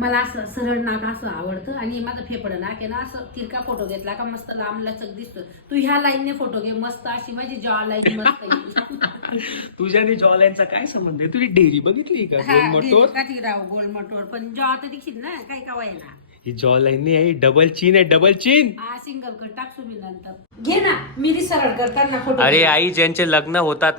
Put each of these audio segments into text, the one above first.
मला असं सरळ नाक असं आवडतं आणि माझं फेफडं नाक आहे ना असं तिरका फोटो घेतला का मस्त लांब लचक दिसतो. तू ह्या लाईनने फोटो घे मस्त अशी माझी जॉ लाईन मस्त आहे. तुझ्या आणि जॉ लाईनचा काय संबंध आहे? तुझी डेअरी बघितली का? गोल मटोर राव गोल मटोर पण जॉ तर दिसतील ना काही का ना. ही जॉ लाईन नाही आहे, डबल चीन आहे, डबल चीन. हा सिंगल कर टाकसू मी नंतर घे ना मिरी सरळ करताना फोटो. अरे आई, ज्यांचे लग्न होतात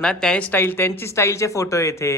ना त्यांची स्टाईलचे फोटो येते.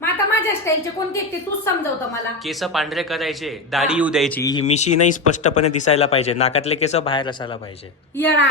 मग आता माझ्या स्टाईलचे कोणते ते तूच समजवतं मला. केस पांढरे करायचे, दाढी येऊ द्यायची, ही मिशी नाही स्पष्टपणे दिसायला पाहिजे, नाकातले केस बाहेर असायला पाहिजे. येडा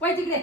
वय तिकडे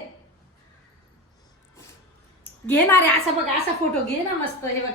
घेणार आहे असं बघ असा फोटो घे ना मस्त. हे बघ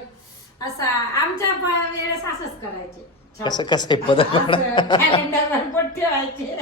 असा आमच्या वेळेस असंच करायचे. कसं कसं कॅलेंडरवर पण ठेवायचे.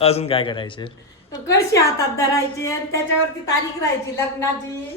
अजून काय करायचे? कळशी हातात धरायची आणि त्याच्यावरती तारीख राहायची लग्नाची.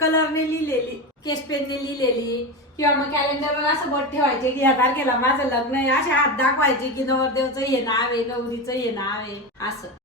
कलरने लिहिलेली केस पेनने लिहिलेली किंवा मग कॅलेंडरवर असं बोट ठेवायचे की या तारखेला माझं लग्न आहे. असे हात दाखवायचे की नवरदेवचं हे नाव आहे नवरीचं हे नाव आहे असं.